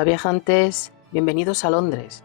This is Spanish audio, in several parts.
Hola viajantes, bienvenidos a Londres.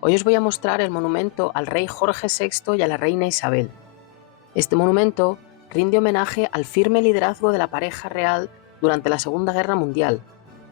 Hoy os voy a mostrar el monumento al rey Jorge VI y a la reina Isabel. Este monumento rinde homenaje al firme liderazgo de la pareja real durante la Segunda Guerra Mundial,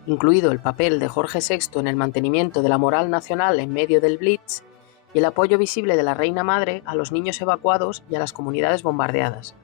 incluido el papel de Jorge VI en el mantenimiento de la moral nacional en medio del Blitz y el apoyo visible de la reina madre a los niños evacuados y a las comunidades bombardeadas,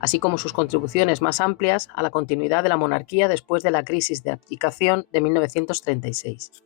así como sus contribuciones más amplias a la continuidad de la monarquía después de la crisis de abdicación de 1936.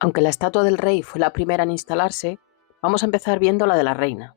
Aunque la estatua del rey fue la primera en instalarse, vamos a empezar viendo la de la reina,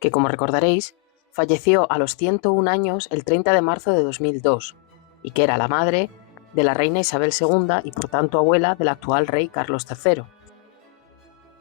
que como recordaréis, falleció a los 101 años el 30 de marzo de 2002, y que era la madre de la reina Isabel II y por tanto abuela del actual rey Carlos III.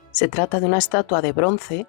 Se trata de una estatua de bronce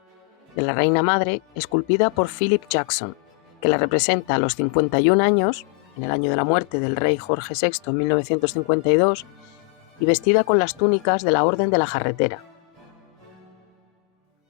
de la reina madre esculpida por Philip Jackson, que la representa a los 51 años, en el año de la muerte del rey Jorge VI en 1952, y vestida con las túnicas de la Orden de la Jarretera.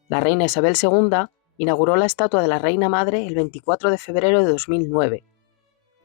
La reina Isabel II inauguró la estatua de la reina madre el 24 de febrero de 2009,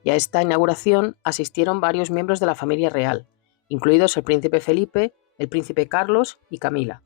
y a esta inauguración asistieron varios miembros de la familia real, incluidos el príncipe Felipe, el príncipe Carlos y Camila.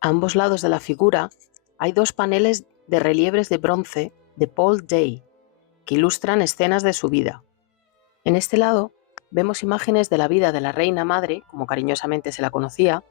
A ambos lados de la figura hay dos paneles de relieves de bronce de Paul Day, que ilustran escenas de su vida. En este lado vemos imágenes de la vida de la reina madre, como cariñosamente se la conocía,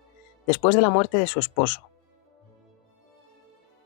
después de la muerte de su esposo,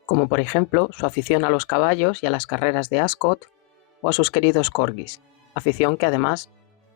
como por ejemplo su afición a los caballos y a las carreras de Ascot o a sus queridos corgis, afición que además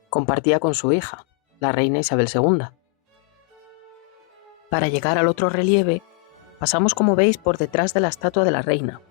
compartía con su hija, la reina Isabel II. Para llegar al otro relieve, pasamos, como veis, por detrás de la estatua de la reina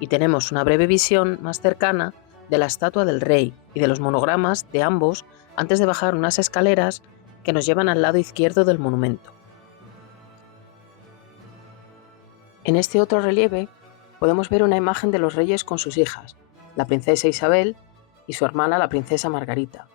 y tenemos una breve visión más cercana de la estatua del rey y de los monogramas de ambos antes de bajar unas escaleras que nos llevan al lado izquierdo del monumento. En este otro relieve podemos ver una imagen de los reyes con sus hijas, la princesa Isabel y su hermana la princesa Margarita,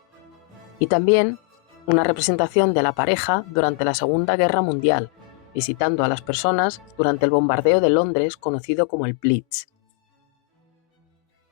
y también una representación de la pareja durante la Segunda Guerra Mundial, visitando a las personas durante el bombardeo de Londres conocido como el Blitz.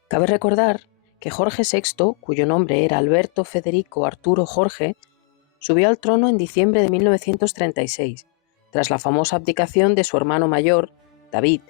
Cabe recordar que Jorge VI, cuyo nombre era Alberto Federico Arturo Jorge, subió al trono en diciembre de 1936, tras la famosa abdicación de su hermano mayor, David,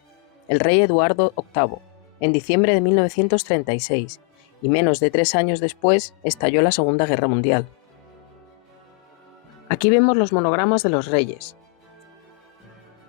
el rey Eduardo VIII, en diciembre de 1936, y menos de 3 años después estalló la Segunda Guerra Mundial. Aquí vemos los monogramas de los reyes.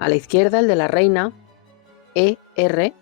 A la izquierda el de la reina, E.R.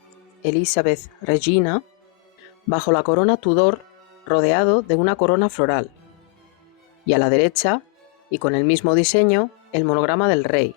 Elizabeth Regina, bajo la corona Tudor, rodeado de una corona floral. Y a la derecha, y con el mismo diseño, el monograma del rey,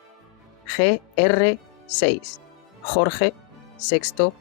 GR6, Jorge VI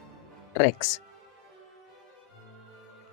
Rex.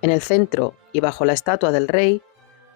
En el centro y bajo la estatua del rey,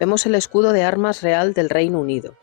vemos el escudo de armas real del Reino Unido,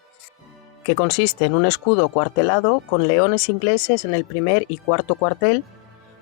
que consiste en un escudo cuartelado con leones ingleses en el primer y cuarto cuartel,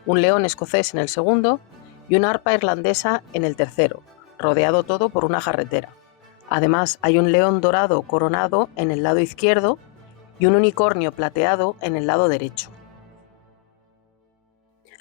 un león escocés en el segundo y una arpa irlandesa en el tercero, rodeado todo por una jarretera. Además, hay un león dorado coronado en el lado izquierdo y un unicornio plateado en el lado derecho.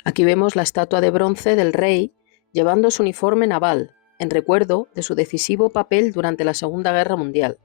Aquí vemos la estatua de bronce del rey llevando su uniforme naval, en recuerdo de su decisivo papel durante la Segunda Guerra Mundial.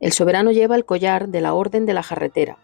El soberano lleva el collar de la Orden de la Jarretera,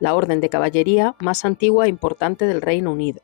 la orden de caballería más antigua e importante del Reino Unido.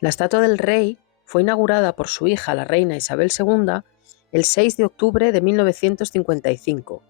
La estatua del rey fue inaugurada por su hija, la reina Isabel II, el 6 de octubre de 1955,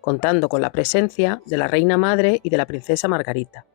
contando con la presencia de la reina madre y de la princesa Margarita.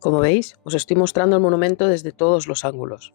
Como veis, os estoy mostrando el monumento desde todos los ángulos.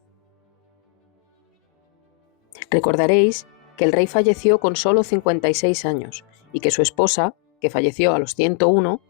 Recordaréis que el rey falleció con solo 56 años y que su esposa, que falleció a los 101,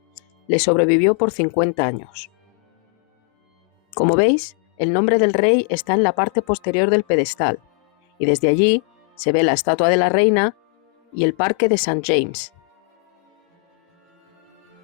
le sobrevivió por 50 años. Como veis, el nombre del rey está en la parte posterior del pedestal y desde allí se ve la estatua de la reina y el parque de St. James.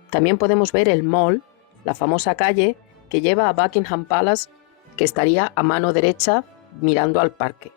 También podemos ver el Mall, la famosa calle que lleva a Buckingham Palace, que estaría a mano derecha mirando al parque.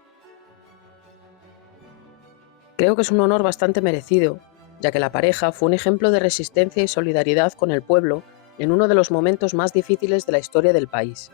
Creo que es un honor bastante merecido, ya que la pareja fue un ejemplo de resistencia y solidaridad con el pueblo en uno de los momentos más difíciles de la historia del país.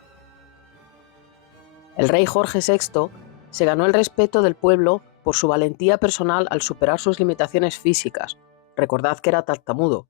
El rey Jorge VI Se ganó el respeto del pueblo por su valentía personal al superar sus limitaciones físicas, recordad que era tartamudo,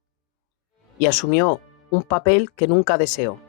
y asumió un papel que nunca deseó.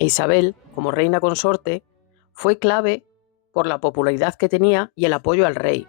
E Isabel, como reina consorte, fue clave por la popularidad que tenía y el apoyo al rey.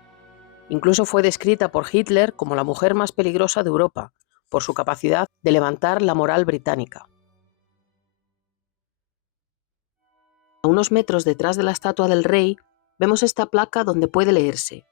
Incluso fue descrita por Hitler como la mujer más peligrosa de Europa, por su capacidad de levantar la moral británica. A unos metros detrás de la estatua del rey, vemos esta placa donde puede leerse: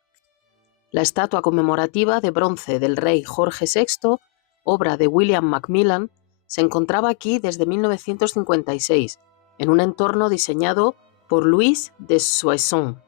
la estatua conmemorativa de bronce del rey Jorge VI, obra de William Macmillan, se encontraba aquí desde 1956, en un entorno diseñado por Louis de Soissons.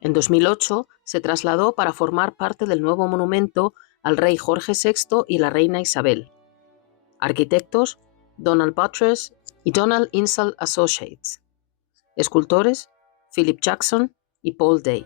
En 2008 se trasladó para formar parte del nuevo monumento al rey Jorge VI y la reina Isabel. Arquitectos: Donald Buttress y Donald Insall Associates. Escultores: Philip Jackson y Paul Day.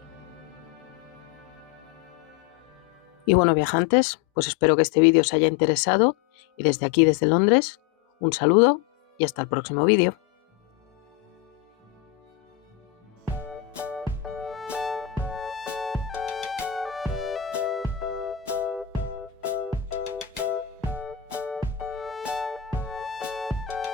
Y bueno, viajantes, pues espero que este vídeo os haya interesado y desde aquí, desde Londres, un saludo y hasta el próximo vídeo.